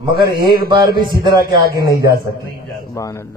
मगर एक बार भी सिदरा के आगे नहीं जा सके।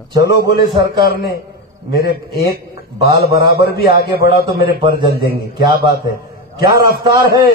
चलो बोले सरकार ने मेरे एक बाल बराबर भी आगे बढ़ा तो मेरे पर जल देंगे। क्या बात है, क्या रफ्तार है,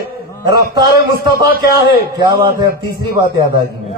रफ्तार मुस्तफा क्या है, क्या बात है। अब तीसरी बात याद आ गई।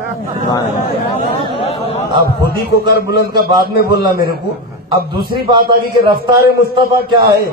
अब खुद ही को कर बुलंद का बाद में बोलना मेरे को। अब दूसरी बात आ गई कि रफ्तार मुस्तफा क्या है।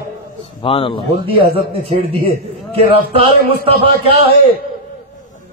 बोल दिया हजरत ने, छेड़ दिए कि रफ्तार मुस्तफा क्या है,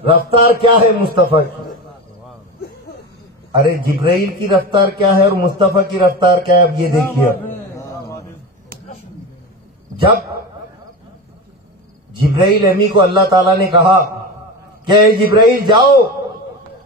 रफ्तार क्या है मुस्तफा की। अरे जिब्राइल की रफ्तार क्या है और मुस्तफा की रफ्तार क्या है। अब ये देखिए, जब जिब्राइल अमी को अल्लाह ताला ने कहा कि जिब्राइल जाओ,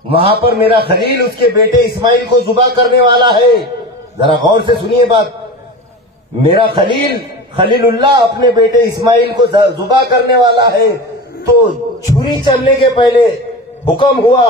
वहां पर मेरा खलील उसके बेटे इस्माइल को जुबा करने वाला है। जरा गौर से सुनिए बात। मेरा खलील खलीलुल्लाह अपने बेटे इस्माइल को जुबा करने वाला है। तो छुरी चलने के पहले हुक्म हुआ,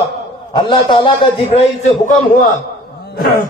अल्लाह ताला का जिब्राइल से हुक्म हुआ।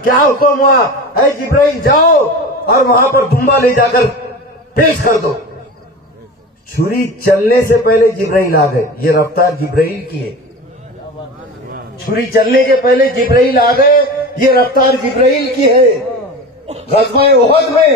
क्या हुक्म हुआ? ऐ जिब्राइल जाओ और वहां पर दुम्बा ले जाकर पेश कर दो। छुरी चलने से पहले जिब्राइल आ गए। ये रफ्तार जिब्राइल की है। छुरी चलने के पहले जिब्राइल आ गए, ये रफ्तार जिब्राइल की है। ग़ज़वा उहद में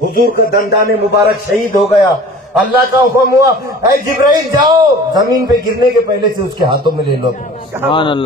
हुजूर का दंदाने मुबारक शहीद हो गया। अल्लाह का हुक्म हुआ, ऐ जिब्राइल जाओ, जमीन पे गिरने के पहले से उसके हाथों में ले लो।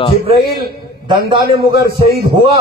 जिब्राइल दंदाने मुगर शहीद हुआ,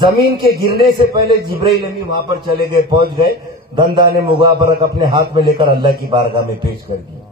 जमीन के गिरने से पहले जिब्राइल अमी वहां पर चले गए, पहुंच गए, दंदाने मुबारक अपने हाथ में लेकर अल्लाह की बारगाह में पेश कर दिया।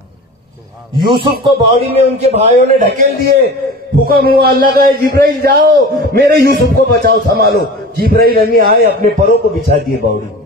यूसुफ को बावड़ी में उनके भाइयों ने ढकेल दिए। हुक्म हुआ अल्लाह का, जिब्राइल जाओ मेरे यूसुफ को बचाओ, संभालो। जिब्राइल अमी आए, अपने परों को बिछा दिए बावड़ी में।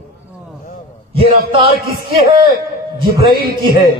ये रफ्तार किसकी है? जिब्राइल की है।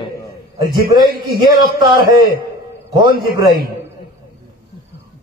जिब्राइल की ये रफ्तार है। कौन जिब्राइल?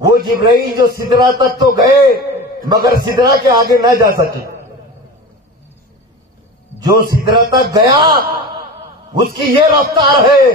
वो जिब्राइल जो सिदरा तक तो गए मगर सिदरा के आगे न जा सके। जो सिदरा तक गया उसकी ये रफ्तार है।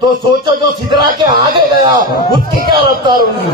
तो सोचो जो सिदरा के आगे गया उसकी क्या रफ्तार होगी।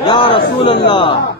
या रसूल अल्लाह।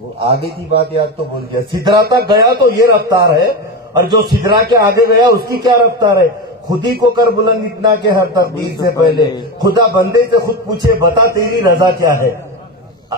वो आगे की बात याद तो भूल गया। सिदरा तक गया तो ये रफ्तार है, और जो सिदरा के आगे गया उसकी क्या रफ्तार है। खुद ही को कर बुलंद इतना के हर तकदीर से पहले खुदा बंदे से खुद पूछे, बता तेरी रजा क्या है।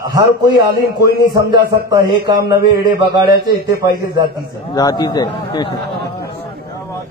हर कोई आलिम कोई नहीं समझा सकता। हे काम नवे एड़े बगाड़्याचे इतने पाहिजे जाती से।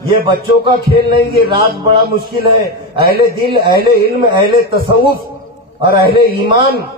ये बच्चों का खेल नहीं, ये राज बड़ा मुश्किल है। अहले दिल, अहले इल्म, अहले तसव्वुफ और अहले ईमान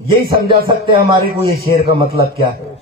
यही समझा सकते हैं हमारे को ये शेर का मतलब क्या है।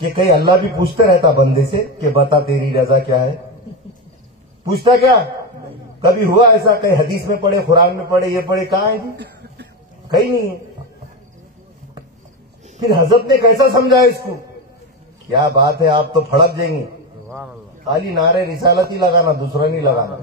कि कहीं अल्लाह भी पूछते रहता बंदे से कि बता तेरी रजा क्या है। पूछता क्या? कभी हुआ ऐसा? कहीं हदीस में पढ़े, कुरान में पढ़े, ये पढ़े, कहाँ है जी? कहीं नहीं है। फिर हजरत ने कैसा समझा इसको? क्या बात है, आप तो फड़क जाएंगे। खाली नारे रिसालत ही लगाना, दूसरा नहीं लगाना।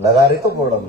लगा रहे तो बोल रहा हूं,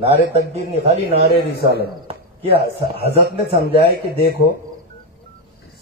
नारे तकदीर नहीं, खाली नारे रिसालत। क्या हजरत ने समझाया कि देखो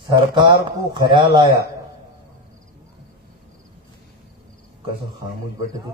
सरकार को ख्याल आया। कैसा खामोश बैठे थे,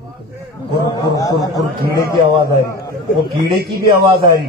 कुर कुर कुर कुर कीड़े की आवाज आ रही, वो कीड़े की भी आवाज आ रही,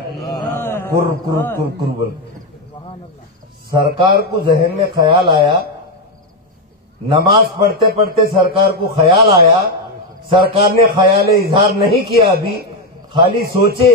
कुर कुर कुर कुर बोल। सरकार को जहन में ख्याल आया, नमाज पढ़ते पढ़ते सरकार को ख्याल आया। सरकार ने ख्याल इजहार नहीं किया अभी, खाली सोचे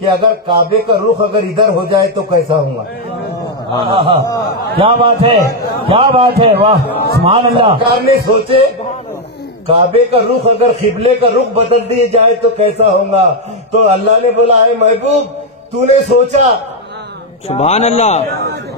कि अगर काबे का रुख अगर इधर हो जाए तो कैसा होगा। क्या बात है, क्या बात है, वाह सुभान अल्लाह। सरकार ने सोचे काबे का रुख अगर किबले का रुख बदल दिया जाए तो कैसा होगा। तो अल्लाह ने बोला, है महबूब तूने सोचा, सुभान अल्लाह।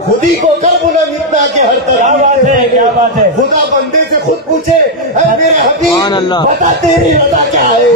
खुद ही को कर बुलंद इतना के हर तरह। क्या बात है, क्या बात है। खुदा बंदे से खुद पूछे, ऐ मेरे सुभान हबीब अल्लाह। बता तेरी रजा क्या है।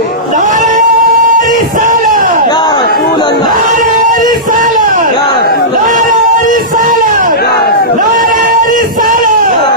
या रसूल अल्लाह। या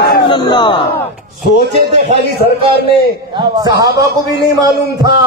रसूल अल्लाह। सोचे थे खाली सरकार ने, सहाबा को भी नहीं मालूम था।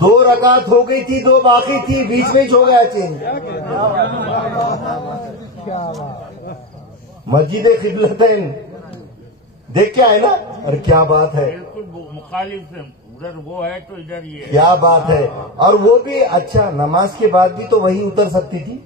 2 रकात हो गई थी, 2 बाकी थी, बीच में ही हो गया चेंज। मस्जिद क़िबलतैन देख के आए ना। और क्या बात है, बिल्कुल मुखालिफ है, उधर वो है तो इधर ये है। क्या बात है। और वो भी अच्छा, नमाज के बाद भी तो वही उतर सकती थी।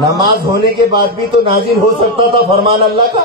नमाज होने के बाद भी तो नाजिल हो सकता था फरमान अल्लाह का।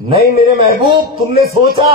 نہیں میرے محبوب، تم نے سوچا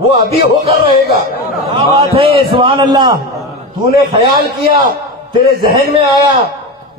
وہ ابھی ہو کر رہے گا؟ کیا بات ہے، سبحان اللہ. تو نے خیال کیا، تیرے ذہن میں آیا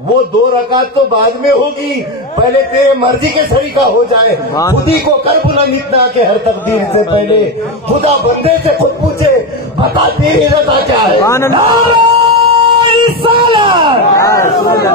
وہ 2 رکعت تو بعد میں ہوگی، پہلے تیرے مرضی کے طریقہ ہو جائے. خود ہی کو کر بلند اتنا کہ ہر تقدیر سے پہلے خدا بندے سے خود پوچھے بتا تیری رضا کیا ہے. سبحان اللہ. نعرہ رسالت،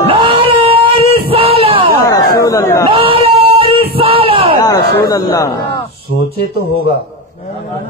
نعرہ رسالت، یا رسول اللہ، نعرہ رسالت. یا رسول اللہ. سوچے تو ہوگا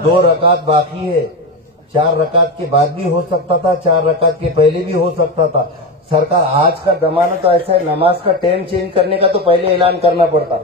2 رکعت باقی ہے، 4 رکعت کے بعد بھی ہو سکتا تھا، 4 رکعت کے پہلے بھی ہو سکتا تھا. سرکار آج کا زمانہ تو ایسا ہے، نماز کا ٹائم چینج کرنے کا تو پہلے اعلان کرنا پڑتا.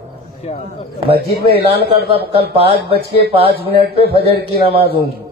مسجد میں اعلان کرتا کل 5:05 پہ فجر کی نماز ہوگی،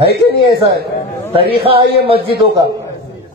ہے کہ نہیں؟ ایسا ہے طریقہ ہے یہ مسجدوں کا.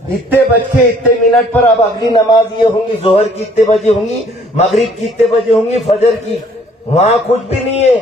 اتنے بج کے اتنے منٹ پر اب اگلی نماز یہ ہوں گی، ظہر کی اتنے بجے ہوں گی، مغرب کی اتنے بجے ہوں گی، فجر کی. وہاں کچھ بھی نہیں ہے.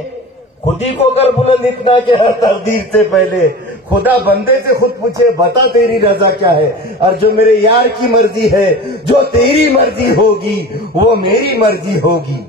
خود ہی کو کر بلند اتنا کہ ہر تقدیر سے پہلے خدا بندے سے خود پوچھے بتا تیری رضا کیا ہے. اور جو میرے یار کی مرضی ہے، جو تیری مرضی ہوگی وہ میری مرضی ہوگی.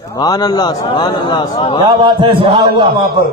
سبحان اللہ، سبحان اللہ، سبحان کیا بات ہے، کیا سبحان ہوا اللہ. وہاں پر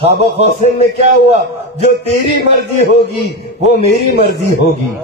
خواب و خوصین میں کیا ہوا؟ جو تیری مرضی ہوگی وہ میری مرضی ہوگی.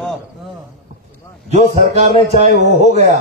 جو سرکار نے چاہے وہ ہو گیا.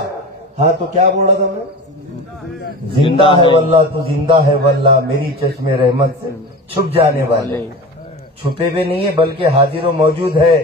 ہاں تو کیا بولا تھا میں؟ زندہ ہے واللہ، تو زندہ ہے واللہ، میری چشم رحمت سے چھپ جانے والے. چھپے ہوئے نہیں ہے بلکہ حاضر و موجود ہے.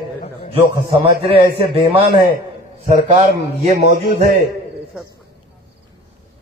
جو سمجھ رہے ایسے بیمان ہیں، سرکار یہ موجود ہے.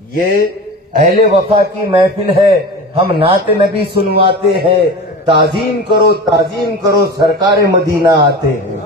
یہ اہل وفا کی محفل ہے، ہم نعت نبی سنواتے ہیں. تعظیم کرو تعظیم کرو، سرکار مدینہ آتے ہیں.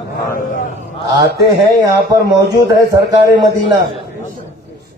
آتے ہیں یہاں پر موجود ہے سرکار مدینہ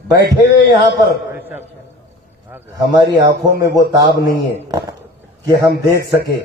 بیٹھے ہوئے یہاں پر. ہماری آنکھوں میں وہ تاب نہیں ہے کہ ہم دیکھ سکے،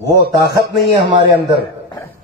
وہ طاقت نہیں ہے ہمارے اندر،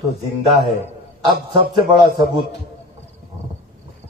تو زندہ ہے. اب سب سے بڑا ثبوت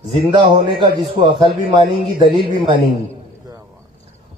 زندہ ہونے کا، جس کو عقل بھی مانیں گی دلیل بھی مانیں گی،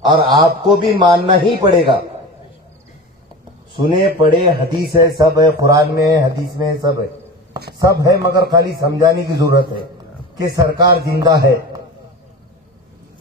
اور آپ کو بھی ماننا ہی پڑے گا. سنے پڑھے حدیث ہے، سب ہے، قرآن میں ہے، حدیث میں ہے، سب ہے، مگر خالی سمجھانے کی ضرورت ہے کہ سرکار زندہ ہے.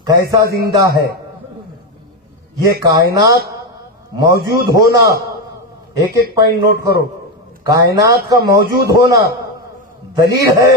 کیسا زندہ ہے؟ یہ کائنات موجود ہونا، ایک ایک پوائنٹ نوٹ کرو. کائنات کا موجود ہونا دلیل ہے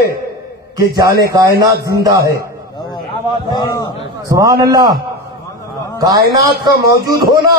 کہ جانے کائنات زندہ ہے. سبحان اللہ. کائنات کا موجود ہونا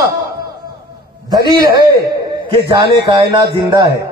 دلیل ہے کہ جانے کائنات زندہ ہے.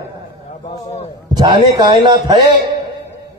جانے کائنات ہے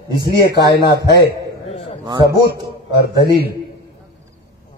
اس لیے کائنات ہے. ثبوت اور دلیل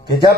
کہ جب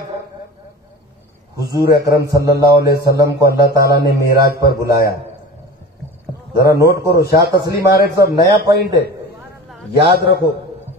حضور اکرم صلی اللہ علیہ وسلم کو اللہ تعالیٰ نے معراج پر بلایا، ذرا نوٹ کرو. شاہ تسلیم عارف صاحب نیا پوائنٹ ہے، یاد رکھو،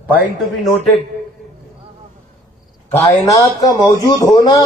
پوائنٹ ٹو بی نوٹڈ. کائنات کا موجود ہونا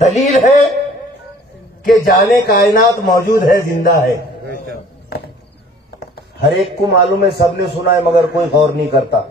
دلیل ہے کہ جانے کائنات موجود ہے، زندہ ہے. ہر ایک کو معلوم ہے، سب نے سنا ہے، مگر کوئی غور نہیں کرتا.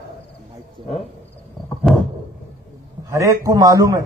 ہر ایک کو معلوم ہے.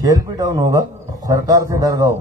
شیل بھی ڈاؤن ہوگا، سرکار سے ڈر گاؤ.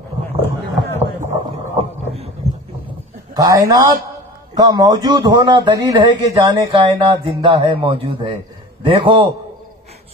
کائنات کا موجود ہونا دلیل ہے کہ جانے کائنات زندہ ہے، موجود ہے. دیکھو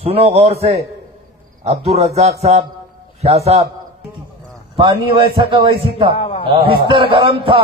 سنو غور سے. عبد الرزاق صاحب، شاہ صاحب، پانی ویسا کا ویسی تھا، بستر گرم تھا،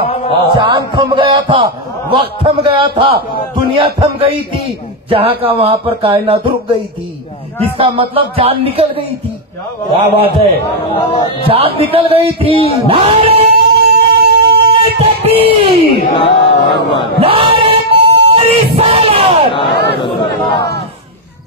چاند تھم گیا تھا، وقت تھم گیا تھا، دنیا تھم گئی تھی، جہاں کا وہاں پر کائنات رک گئی تھی. اس کا مطلب جان نکل گئی تھی. کیا بات ہے. جان نکل گئی تھی. نعرہ تکبیر، نعرہ رسالت.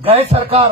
گئے سرکار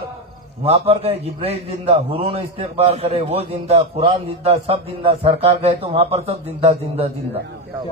وہاں پر گئے، جبرائیل زندہ، حرون استقبال کرے وہ زندہ، قرآن زندہ، سب زندہ. سرکار گئے تو وہاں پر سب زندہ زندہ زندہ.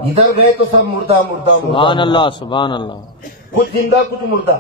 ادھر گئے تو سب مردہ مردہ سبحان مردہ. اللہ، سبحان اللہ. کچھ زندہ کچھ مردہ.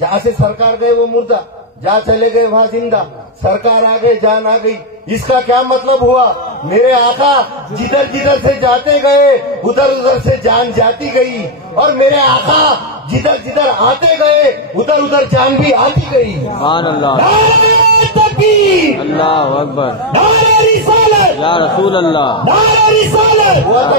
جہاں سے سرکار گئے وہ مردہ، جہاں چلے گئے وہاں زندہ. سرکار آ گئے، جان آ گئی. اس کا کیا مطلب ہوا؟ میرے آقا جدھر جدھر سے جاتے گئے ادھر ادھر سے جان جاتی گئی، اور میرے آقا جدھر جدھر آتے گئے ادھر ادھر جان بھی آتی گئی. سبحان اللہ. نعرہ تکبیر، اللہ اکبر. نعرہ رسالت، یا رسول اللہ. نعرہ رسالت. ہوا تھا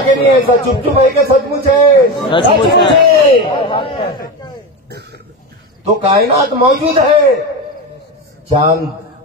کہ نہیں ایسا؟ چپ چپ ہے کہ سچ مچ ہے؟ سچ مچ ہے. तो कायनात मौजूद है। चांद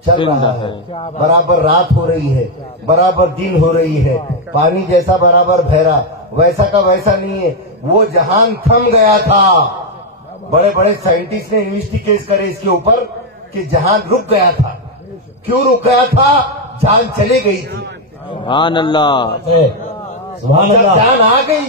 चल रहा है, बराबर रात हो रही है, बराबर दिन हो रही है। पानी जैसा बराबर बहरा, वैसा का वैसा नहीं है। वो जहान थम गया था। बड़े बड़े साइंटिस्ट ने इन्वेस्टिगेट करे इसके ऊपर कि जहान रुक गया था। क्यों रुक गया था? जान चली गई थी। सुभान अल्लाह। सुभान जब अल्लाह, जान आ गई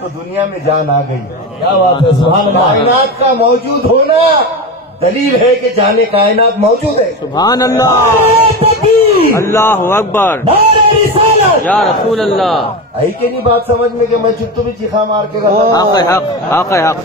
तो दुनिया में जान आ गई। क्या बात है, सुभान अल्लाह। कायनात का मौजूद होना दलील है कि जाने कायनात मौजूद है। सुभान अल्लाह। नारे तकबीर, अल्लाह अकबर। नारे रिसालत, या रसूल अल्लाह। आई के नहीं बात समझ में कि मैं चुट्टू भी चिखा मार के हक है हक, हक है हक।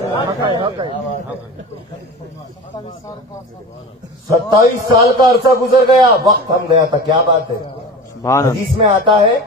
27 साल का अरसा गुजर गया, वक्त थम गया था। क्या बात है? सुभान अल्लाह। हदीस में आता है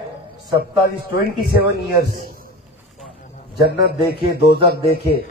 27 ईयर्स जन्नत देखे, दोजख देखे,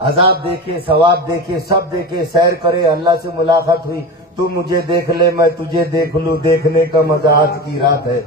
अजाब देखे, सवाब देखे, सब देखे, सैर करे, अल्लाह से मुलाकात हुई। तू मुझे देख ले, मैं तुझे देख लूं, देखने का मजा आज की रात है।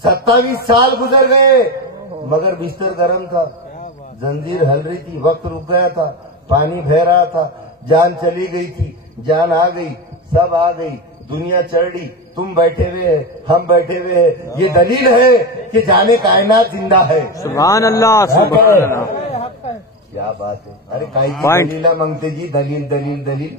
27 साल गुजर गए मगर बिस्तर गर्म था, जंजीर हल रही थी, वक्त रुक गया था, पानी बह रहा था, जान चली गई थी, जान आ गई, सब आ गई, दुनिया चढ़ रही, तुम बैठे हुए हैं, हम बैठे हुए हैं। ये दलील है कि जाने कायनात जिंदा है। सुभान अल्लाह। सुभान अल्लाह। क्या बात है? अरे काई की Point. दलीला मांगते जी, दलील दलील दलील।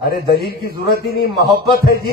अरे दलील की जरूरत ही नहीं, मोहब्बत है जी।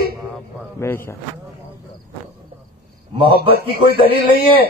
बेशक। मोहब्बत की कोई दलील नहीं है।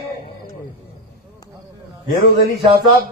फेरोज अली शाह साहब,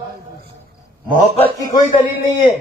मोहब्बत की कोई दलील नहीं है।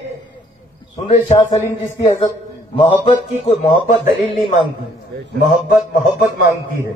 सुन रहे शाह सलीम जिसकी हजरत, मोहब्बत की कोई, मोहब्बत दलील नहीं मांगती, मोहब्बत मोहब्बत मांगती है,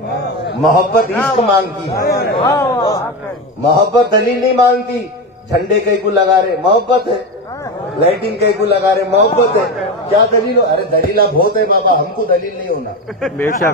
मोहब्बत इश्क मांगती है। मोहब्बत दलील नहीं मांगती। झंडे कई को लगा रहे, मोहब्बत है। लाइटिंग कई को लगा रहे, मोहब्बत है। क्या दलील हो? अरे दलीला बहुत है बाबा, हमको दलील नहीं होना। बेशक।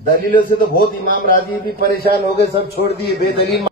दलीलों से तो बहुत इमाम राजी भी परेशान हो गए, सब छोड़ दिए, बेदलील